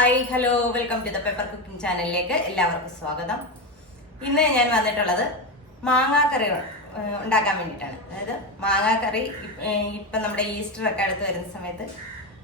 Hi hello welcome to the pepper cooking ചാനലിലേക്ക് എല്ലാവർക്കും സ്വാഗതം. ഇന്ന് ഞാൻ വന്നിട്ടുള്ളത് മാങ്ങാക്കറി ഉണ്ടാക്കാൻ വേണ്ടിയിട്ടാണ്. അതായത് മാങ്ങാക്കറി ഇപ്പം നമ്മുടെ ഈസ്റ്റർ ഒക്കെ അടുത്ത് വരുന്ന സമയത്ത്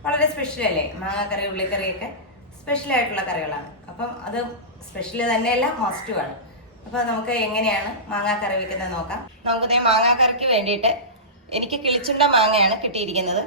വളരെ സ്പെഷ്യൽ അല്ലേ, മാങ്ങാക്കറി ഉള്ളിക്കറിയൊക്കെ സ്പെഷ്യലായിട്ടുള്ള കറികളാണ്. അപ്പം അത് സ്പെഷ്യൽ തന്നെയല്ല, മസ്റ്റുമാണ്. അപ്പം നമുക്ക് എങ്ങനെയാണ് മാങ്ങാക്കറി വെക്കുന്നത് നോക്കാം. നമുക്കിതേ മാങ്ങാക്കറിക്ക് വേണ്ടിയിട്ട് എനിക്ക് കിളിച്ചുണ്ട മാങ്ങയാണ് കിട്ടിയിരിക്കുന്നത്.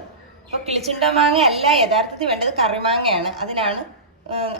അപ്പോൾ കിളിച്ചുണ്ട മാങ്ങ അല്ല യഥാർത്ഥത്തിൽ വേണ്ടത് കറിമാങ്ങയാണ്.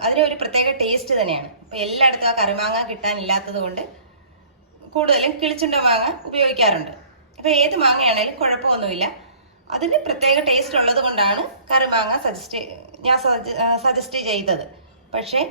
അതിനൊരു പ്രത്യേക ടേസ്റ്റ് തന്നെയാണ്. അപ്പോൾ എല്ലായിടത്തും ആ കറിമാങ്ങ കിട്ടാനില്ലാത്തത് കൊണ്ട് കൂടുതലും കിളിച്ചുണ്ട മാങ്ങ ഉപയോഗിക്കാറുണ്ട്. അപ്പോൾ ഏത് മാങ്ങയാണേലും കുഴപ്പമൊന്നുമില്ല, അതിന് പ്രത്യേക ടേസ്റ്റ് ഉള്ളത് കൊണ്ടാണ് കറിമാങ്ങ ഞാൻ സജസ്റ്റ് ചെയ്തത്. പക്ഷേ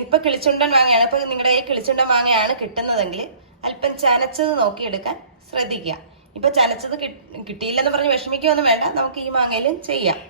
ഇപ്പം കിളിച്ചുണ്ടൻ മാങ്ങയാണ്. ഇപ്പോൾ നിങ്ങളുടെ ഈ കിളിച്ചുണ്ട മാങ്ങയാണ് കിട്ടുന്നതെങ്കിൽ അല്പം ചനച്ചത് നോക്കിയെടുക്കാൻ ശ്രദ്ധിക്കുക. ഇപ്പൊ ചനച്ചത് കിട്ടിയില്ലെന്ന് പറഞ്ഞ് വിഷമിക്കുകയൊന്നും വേണ്ട, നമുക്ക് ഈ മാങ്ങയിലും ചെയ്യാം,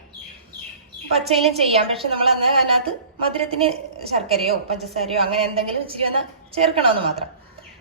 പച്ചയിലും ചെയ്യാം. പക്ഷെ നമ്മൾ അതിനകത്ത് മധുരത്തിന് ശർക്കരയോ പഞ്ചസാരയോ അങ്ങനെ എന്തെങ്കിലും ഇച്ചിരി ഒന്ന് ചേർക്കണമെന്ന് മാത്രം.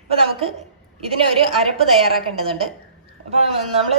അപ്പൊ നമുക്ക് ഇതിനെ ഒരു അരപ്പ് തയ്യാറാക്കേണ്ടതുണ്ട്. അപ്പൊ നമ്മൾ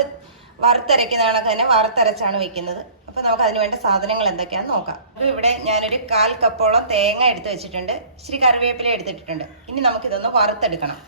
വറുത്തരയ്ക്കുന്ന കണക്ക് തന്നെ വറുത്തരച്ചാണ് വെക്കുന്നത്. അപ്പൊ നമുക്ക് അതിന് വേണ്ട സാധനങ്ങൾ എന്തൊക്കെയാണെന്ന് നോക്കാം. അപ്പൊ ഇവിടെ ഞാനൊരു 1/4 കപ്പോളം തേങ്ങ എടുത്ത് വെച്ചിട്ടുണ്ട്, ഇച്ചിരി കറിവേപ്പില എടുത്തിട്ടുണ്ട്. ഇനി നമുക്കിതൊന്ന് വറുത്തെടുക്കണം.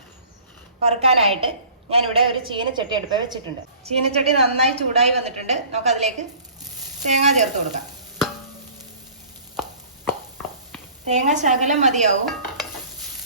വറുക്കാനായിട്ട് ഞാനിവിടെ ഒരു ചീനച്ചട്ടി അടുപ്പ് വെച്ചിട്ടുണ്ട്. ചീനച്ചട്ടി നന്നായി ചൂടായി വന്നിട്ടുണ്ട്. നമുക്ക് അതിലേക്ക് തേങ്ങ ചേർത്ത് കൊടുക്കാം. തേങ്ങ ശകലം മതിയാവും,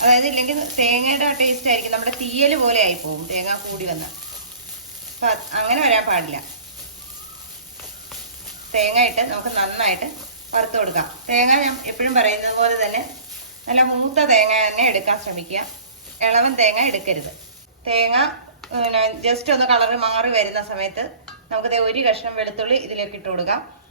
അതായത് ഇല്ലെങ്കിൽ തേങ്ങയുടെ ടേസ്റ്റ് ആയിരിക്കും നമ്മുടെ തീയൽ പോലെ ആയി പോകും തേങ്ങ കൂടി വന്നാൽ. അപ്പം അങ്ങനെ വരാൻ പാടില്ല. തേങ്ങ ഇട്ട് നമുക്ക് നന്നായിട്ട് വറുത്ത് കൊടുക്കാം. തേങ്ങ ഞാൻ എപ്പോഴും പറയുന്നത് പോലെ തന്നെ നല്ല മൂത്ത തേങ്ങ തന്നെ എടുക്കാൻ ശ്രമിക്കുക, ഇളവൻ തേങ്ങ എടുക്കരുത്. തേങ്ങ ജസ്റ്റ് ഒന്ന് കളറ് മാറി വരുന്ന സമയത്ത് നമുക്കത് ഒരു കഷ്ണം വെളുത്തുള്ളി ഇതിലേക്ക് ഇട്ട് കൊടുക്കാം.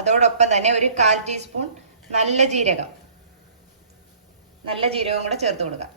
അതോടൊപ്പം തന്നെ ഒരു 1/4 ടീസ്പൂൺ നല്ല ജീരകവും കൂടെ ചേർത്ത് കൊടുക്കാം.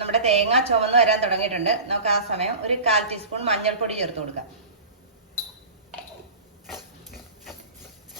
നമ്മുടെ തേങ്ങ ചുവന്ന് വരാൻ തുടങ്ങിയിട്ടുണ്ട്. നമുക്ക് ആ സമയം ഒരു 1/4 ടീസ്പൂൺ മഞ്ഞൾപ്പൊടി ചേർത്ത് കൊടുക്കാം.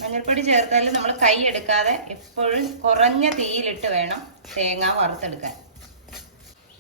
മഞ്ഞൾപ്പൊടി ചേർത്താൽ നമ്മൾ കൈ എടുക്കാതെ എപ്പോഴും കുറഞ്ഞ തീയിലിട്ട് വേണം തേങ്ങ വറുത്തെടുക്കാൻ.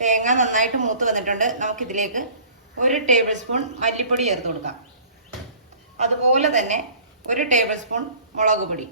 തേങ്ങ നന്നായിട്ട് മൂത്ത് വന്നിട്ടുണ്ട്. നമുക്കിതിലേക്ക് 1 ടേബിൾ സ്പൂൺ മല്ലിപ്പൊടി ചേർത്ത് കൊടുക്കാം. അതുപോലെ തന്നെ 1 ടേബിൾ സ്പൂൺ മുളക് പൊടി.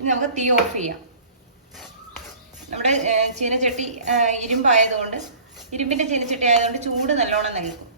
ഇനി നമുക്ക് തീ ഓഫ് ചെയ്യാം. നമ്മുടെ ചീനച്ചട്ടി ഇരുമ്പിൻ്റെ ചീനച്ചട്ടി ആയതുകൊണ്ട് ചൂട് നല്ലോണം നൽകും.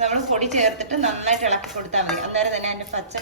നമ്മൾ പൊടി ചേർത്തിട്ട് നന്നായിട്ട് ഇളക്കി കൊടുത്താൽ മതി. അന്നേരം തന്നെ അതിൻ്റെ പച്ച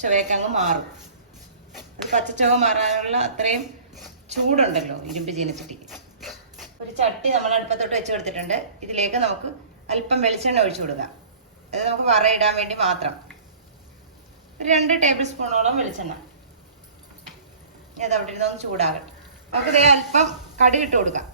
ചുവയൊക്കെ അങ്ങ് മാറും. അത് പച്ചച്ചുവ മാറാനുള്ള അത്രയും ചൂടുണ്ടല്ലോ ഇരുമ്പ് ചീനച്ചട്ടിക്ക്. ഒരു ചട്ടി നമ്മൾ അടുപ്പത്തോട്ട് വെച്ച് കൊടുത്തിട്ടുണ്ട്. ഇതിലേക്ക് നമുക്ക് അല്പം വെളിച്ചെണ്ണ ഒഴിച്ചു കൊടുക്കാം. അത് നമുക്ക് വറയിടാൻ വേണ്ടി മാത്രം. ഒരു 2 ടേബിൾ സ്പൂണോളം വെളിച്ചെണ്ണ. അത് അവിടെ ഇരുന്നൊന്ന് ചൂടാകട്ടെ. നമുക്ക് ഇതേ അല്പം കടുക് ഇട്ട് കൊടുക്കാം.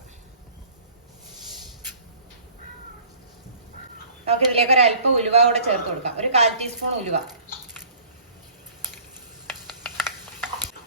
നമുക്ക് ഇതിലേക്ക് ഒരു അല്പം ഉലുവ കൂടെ ചേർത്ത് കൊടുക്കാം. ഒരു 1/4 ടീസ്പൂൺ ഉലുവ,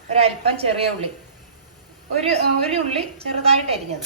ഒരല്പം ചെറിയ ഉള്ളി, ഒരു ഉള്ളി ചെറുതായിട്ട് അരിഞ്ഞത്.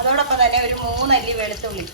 അതോടൊപ്പം തന്നെ ഒരു 3 അല്ലി വെളുത്തുള്ളി,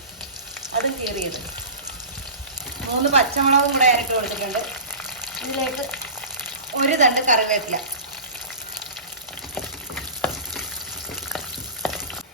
അതും കീറിയത്. 3 പച്ചമുളകും കൂടെ ഇട്ട് കൊടുത്തിട്ടുണ്ട്. ഇതിലേക്ക് ഒരു തണ്ട് കറിവേപ്പില.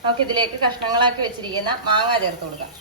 നമുക്കിതിലേക്ക് കഷ്ണങ്ങളാക്കി വെച്ചിരിക്കുന്ന മാങ്ങ ചേർത്ത് കൊടുക്കാം.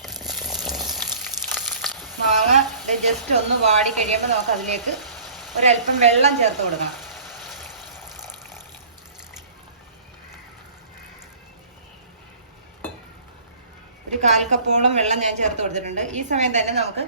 മാങ്ങ ജസ്റ്റ് ഒന്ന് വാടി കഴിയുമ്പോൾ നമുക്ക് അതിലേക്ക് ഒരല്പം വെള്ളം ചേർത്ത് കൊടുക്കണം. ഒരു 1/4 കപ്പോളം വെള്ളം ഞാൻ ചേർത്ത് കൊടുത്തിട്ടുണ്ട്. ഈ സമയം തന്നെ നമുക്ക്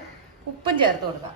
ഉപ്പും ചേർത്ത് കൊടുക്കാം.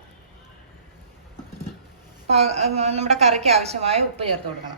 നമ്മുടെ കറിക്ക് ആവശ്യമായ ഉപ്പ് ചേർത്ത് കൊടുക്കണം.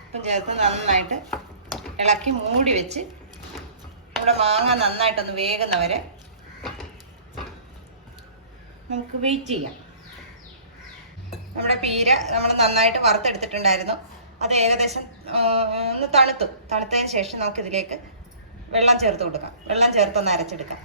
ഉപ്പും ചേർത്ത് നന്നായിട്ട് ഇളക്കി മൂടി വെച്ച് നമ്മുടെ മാങ്ങ നന്നായിട്ടൊന്ന് വേകുന്നവരെ നമുക്ക് വെയിറ്റ് ചെയ്യാം. നമ്മുടെ പീര നമ്മൾ നന്നായിട്ട് വറുത്തെടുത്തിട്ടുണ്ടായിരുന്നു. അത് ഏകദേശം ഒന്ന് തണുത്തതിന് ശേഷം നമുക്കിതിലേക്ക് വെള്ളം ചേർത്ത് കൊടുക്കാം. വെള്ളം ചേർത്തൊന്ന് അരച്ചെടുക്കാം.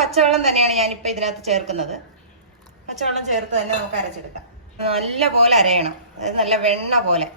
പച്ചവെള്ളം തന്നെയാണ് ഞാനിപ്പോൾ ഇതിനകത്ത് ചേർക്കുന്നത്. പച്ചവെള്ളം ചേർത്ത് തന്നെ നമുക്ക് അരച്ചെടുക്കാം. നല്ല പോലെ അരയണം, അതായത് നല്ല വെണ്ണ പോലെ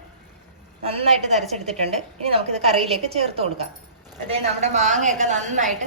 നന്നായിട്ട് അരച്ചെടുത്തിട്ടുണ്ട്. ഇനി നമുക്കിത് കറിയിലേക്ക് ചേർത്ത് കൊടുക്കാം. അതായത് നമ്മുടെ മാങ്ങയൊക്കെ നന്നായിട്ട്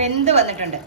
വെന്ത് വന്നിട്ടുണ്ട്.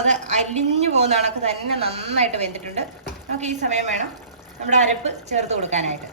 അത് അലിഞ്ഞു പോകുന്ന കണക്ക് തന്നെ നന്നായിട്ട് വെന്തിട്ടുണ്ട്. നമുക്ക് ഈ സമയം വേണം നമ്മുടെ അരപ്പ് ചേർത്ത് കൊടുക്കാനായിട്ട്.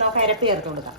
നമുക്ക് അരപ്പ് ചേർത്ത് കൊടുക്കാം.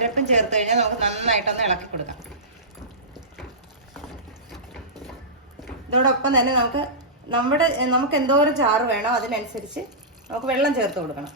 അരപ്പും ചേർത്ത് കഴിഞ്ഞാൽ നമുക്ക് നന്നായിട്ടൊന്ന് ഇളക്കി കൊടുക്കാം. ഇതോടൊപ്പം തന്നെ നമുക്ക് എന്തോരം ചാറ് വേണോ അതിനനുസരിച്ച് നമുക്ക് വെള്ളം ചേർത്ത് കൊടുക്കണം.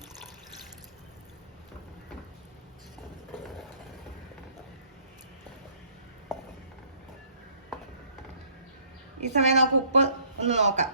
ഈ സമയം നമുക്ക് ഉപ്പ് ഒന്ന് നോക്കാം.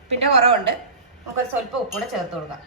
ഉപ്പിന്റെ കുറവുണ്ട്, നമുക്ക് സ്വല്പം ഉപ്പ് കൂടെ ചേർത്ത് കൊടുക്കാം.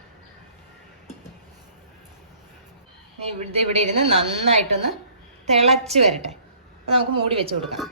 ഇവിടെ ഇരുന്ന് നന്നായിട്ടൊന്ന് തിളച്ച് വരട്ടെ. അപ്പോൾ നമുക്ക് മൂടി വെച്ച് കൊടുക്കാം.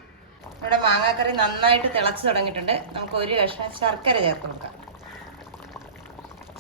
ഇവിടെ മാങ്ങാക്കറി നന്നായിട്ട് തിളച്ച് തുടങ്ങിയിട്ടുണ്ട്. നമുക്ക് ഒരു കഷ്ണം ശർക്കര ചേർത്ത് കൊടുക്കാം.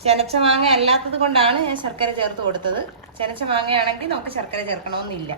ചെനച്ച മാങ്ങ അല്ലാത്തത് കൊണ്ടാണ് ഞാൻ ശർക്കര ചേർത്ത് കൊടുത്തത്. ചെനച്ച മാങ്ങയാണെങ്കിൽ നമുക്ക് ശർക്കര ചേർക്കണമെന്നില്ല.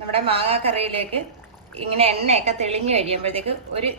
നമ്മുടെ മാങ്ങാക്കറിയിലേക്ക് ഇങ്ങനെ എണ്ണയൊക്കെ തെളിഞ്ഞ് കഴിയുമ്പോഴത്തേക്ക് ഒരു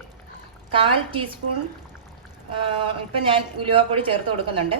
1/4 ടീസ്പൂൺ ഇപ്പം ഞാൻ ഉലുവാപ്പൊടി ചേർത്ത് കൊടുക്കുന്നുണ്ട്.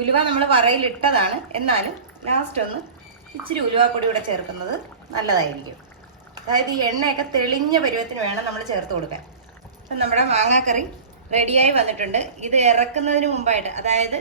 ഉലുവ നമ്മൾ വറയിലിട്ടതാണ്, എന്നാലും ലാസ്റ്റ് ഒന്ന് ഇച്ചിരി ഉലുവാപ്പൊടി കൂടെ ചേർക്കുന്നത് നല്ലതായിരിക്കും. അതായത് ഈ എണ്ണയൊക്കെ തെളിഞ്ഞ പരുവത്തിന് വേണം നമ്മൾ ചേർത്ത് കൊടുക്കാൻ. അപ്പം നമ്മുടെ മാങ്ങാക്കറി റെഡിയായി വന്നിട്ടുണ്ട്. ഇത് ഇറക്കുന്നതിന് മുമ്പായിട്ട്, അതായത്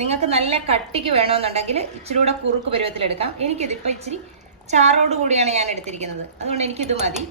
നിങ്ങൾക്ക് നല്ല കട്ടിക്ക് വേണമെന്നുണ്ടെങ്കിൽ ഇച്ചിരി കൂടെ കുറുക്ക് പരുവത്തിലെടുക്കാം. എനിക്കിതിപ്പോൾ ഇച്ചിരി ചാറോട് കൂടിയാണ് ഞാൻ എടുത്തിരിക്കുന്നത്, അതുകൊണ്ട് എനിക്കിത് മതി.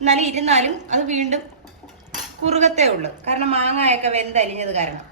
എന്നാലും ഇരുന്നാലും അത് വീണ്ടും കുറുകത്തേ ഉള്ളൂ, കാരണം മാങ്ങയൊക്കെ വെന്തലിഞ്ഞത് കാരണം.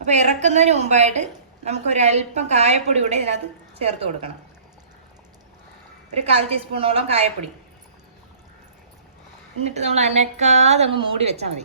അപ്പോൾ ഇറക്കുന്നതിന് മുമ്പായിട്ട് നമുക്കൊരല്പം കായപ്പൊടി കൂടെ ഇതിനകത്ത് ചേർത്ത് കൊടുക്കണം. ഒരു 1/4 ടീസ്പൂണോളം കായപ്പൊടി. എന്നിട്ട് നമ്മൾ അനക്കാതെ അങ്ങ് മൂടി വെച്ചാൽ മതി.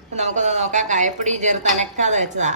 അപ്പം നമുക്കൊന്ന് നോക്കാം. കായപ്പൊടി ചേർത്ത് അനക്കാതെ വെച്ചതാ.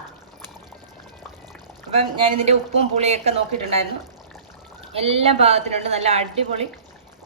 അപ്പം ഞാനിതിൻ്റെ ഉപ്പും പുളിയൊക്കെ നോക്കിയിട്ടുണ്ടായിരുന്നു. എല്ലാ ഭാഗത്തിനുണ്ട്. നല്ല അടിപൊളി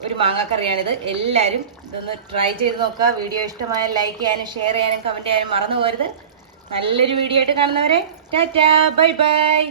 ഒരു മാങ്ങാക്കറിയാണിത്. എല്ലാവരും ഇതൊന്ന് ട്രൈ ചെയ്ത് നോക്കുക. വീഡിയോ ഇഷ്ടമായാൽ ലൈക്ക് ചെയ്യാനും ഷെയർ ചെയ്യാനും കമൻറ്റ് ചെയ്യാനും മറന്നു പോകരുത്. നല്ലൊരു വീഡിയോ ആയിട്ട് കാണുന്നവരെ ടാറ്റാ, ബൈ ബൈ.